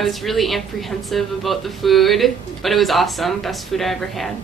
I was really apprehensive about the food, but it was awesome. Best food I ever had.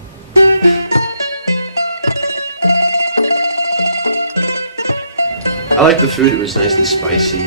I liked the food. It was nice and spicy.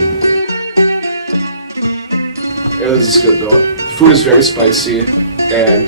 Yeah, this is good though. The food is very spicy, and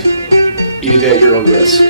eat it at your own risk.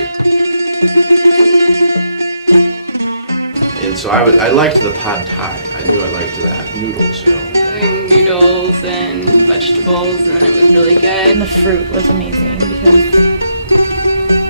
And so I liked the pad thai. I knew I liked that. Noodles, you know. Noodles and vegetables, and it was really good. And the fruit was amazing because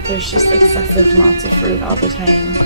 there's just excessive amounts of fruit all the time,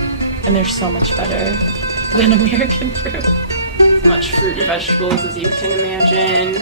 and they're so much better than American fruit. As much fruit and vegetables as you can imagine.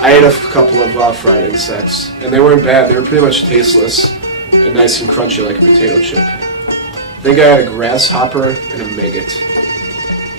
I ate a couple of fried insects, and they weren't bad. They were pretty much tasteless and nice and crunchy like a potato chip. I think I had a grasshopper and a maggot.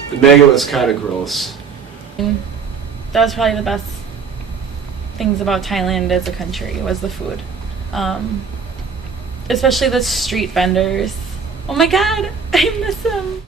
The maggot was kind of gross. That was probably the best things about Thailand as a country was the food. Especially the street vendors. Oh my god, I miss them.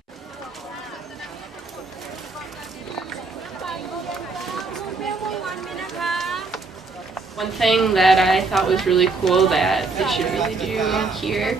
One thing that I thought was really cool that they should really do here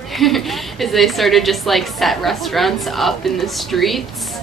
is they sort of just like set restaurants up in the streets.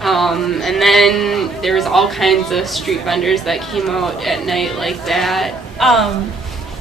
And then there was all kinds of street vendors that came out at night like that.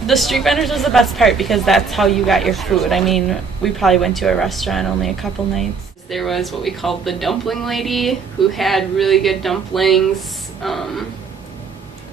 The street vendors was the best part because that's how you got your food. I mean, we probably went to a restaurant only a couple nights. There was what we called the dumpling lady who had really good dumplings.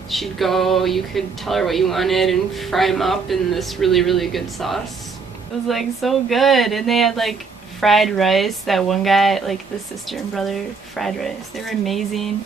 She'd go, you could tell her what you wanted and fry them up in this really, really good sauce. It was like so good, and they had like fried rice. That one guy, like the sister and brother fried rice, they were amazing.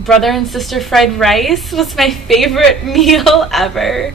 Brother and sister fried rice was my favorite meal ever.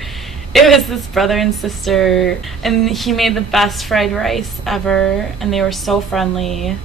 It was this brother and sister, and he made the best fried rice ever, and they were so friendly,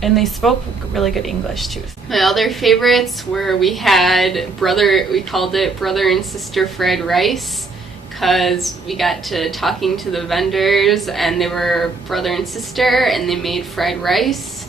and they spoke really good English too. My other favorites were we called it brother and sister fried rice, because we got to talking to the vendors, and they were brother and sister, and they made fried rice.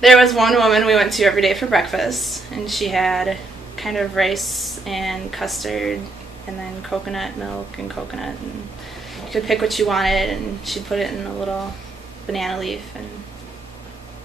There was one woman we went to every day for breakfast, and she had kind of rice and custard and then coconut milk and coconut, and you could pick what you wanted, and she'd put it in a little banana leaf. And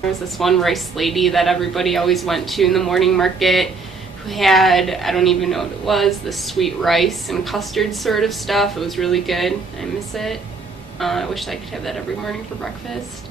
there was this one rice lady that everybody always went to in the morning market who had, I don't even know what it was, the sweet rice and custard sort of stuff. It was really good. I miss it. I wish I could have that every morning for breakfast.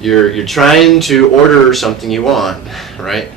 You're trying to order something you want, right?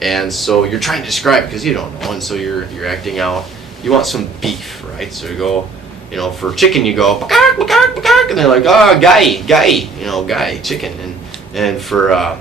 And so you're trying to describe it because you don't know, and so you're acting out. You want some beef, right? So you go, you know, for chicken you go, bakak, bakak, bakak, and they're like, oh, gai, chicken. And for a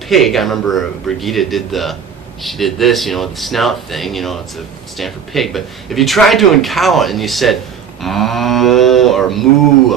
pig, I remember Brigitte did this, you know, the snout thing, you know, it's a stand for pig. But if you tried to cow it and you said or moo,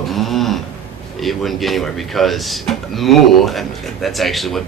it wouldn't get anywhere because moo, I mean, that's actually what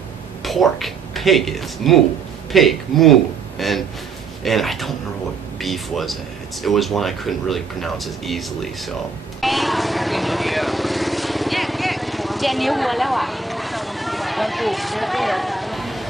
pig is. Moo, pig, moo, and I don't remember what beef was. It was one I couldn't really pronounce as easily. So.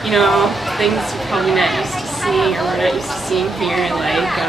You know, things we're probably not used to seeing, or we're not used to seeing here, like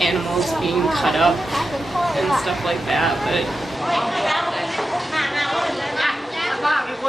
animals being cut up and stuff like that. But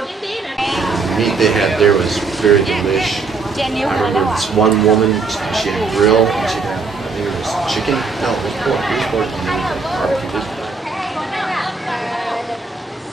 the meat they had there was very delish. I remember this one woman, she had a grill, and she had, I think it was chicken. No, it was pork. It was pork and then barbecue.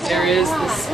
there is this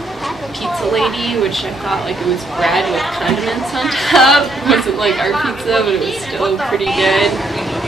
pizza lady, which I thought like it was bread with condiments on top. It wasn't like our pizza, but it was still pretty good.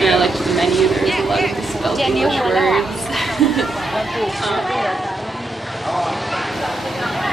And I liked the menu. There was a lot of misspelled English words.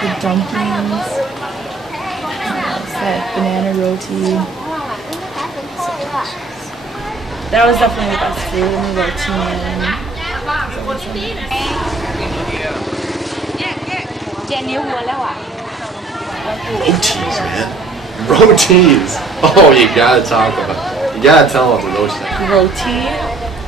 The dumplings, that banana roti. That was definitely the best food, and the roti man. Rotis, man. Rotis. Oh, you gotta talk about. You gotta tell them the roast thing. Roti,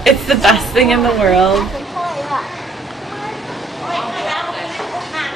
it's the best thing in the world.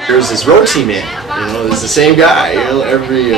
There's this roti man. You know, it's the same guy. You know, every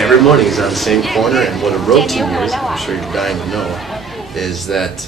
every morning is on the same corner, and what a roti is, I'm sure you're dying to know, is that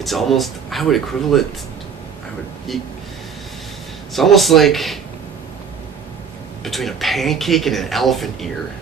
it's almost, I would eat, it's almost like between a pancake and an elephant ear.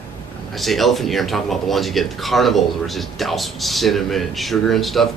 I say elephant ear, I'm talking about the ones you get at the carnivals where it's just doused with cinnamon and sugar and stuff.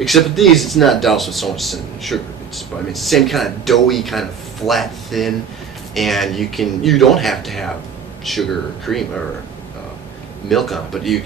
Except with these, it's not doused with so much cinnamon and sugar. It's the same kind of doughy, kind of flat, thin, and you don't have to have sugar or cream or milk on it, but you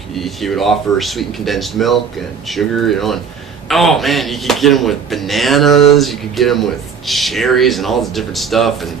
would offer sweetened condensed milk and sugar, and oh man, you could get them with bananas, you could get them with cherries and all this different stuff, and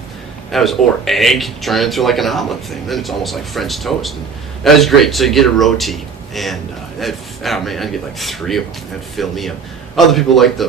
that was, or egg, trying to throw like an omelet thing. Then it's almost like French toast, and that was great. So you get a roti, and I'd get like 3 of them. That'd fill me up. Other people like the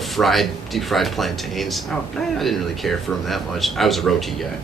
deep fried plantains. I didn't really care for them that much. I was a roti guy.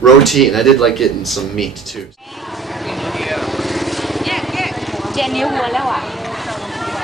Roti, and I did like getting some meat too. เจนนิ้วหัวแล้วอ่ะ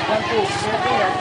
วันปลูกเยอะเลย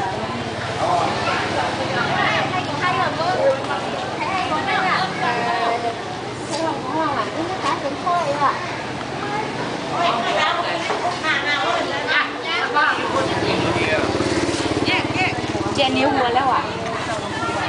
เจนนิ้วหัวแล้วอ่ะ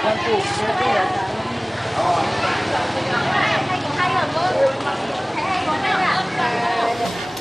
วันปลูกเยอะเลย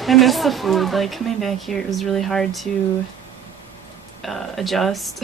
I miss the food. Like coming back here, it was really hard to adjust.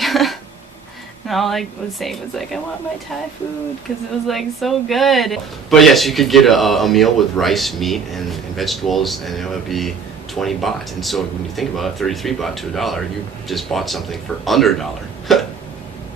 And all I was saying was like, I want my Thai food because it was like so good. But yes, you could get a meal with rice, meat, and vegetables, and it would be 20 baht. And so when you think about it, 33 baht to $1, you just bought something for under $1.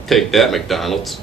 Take that, McDonald's.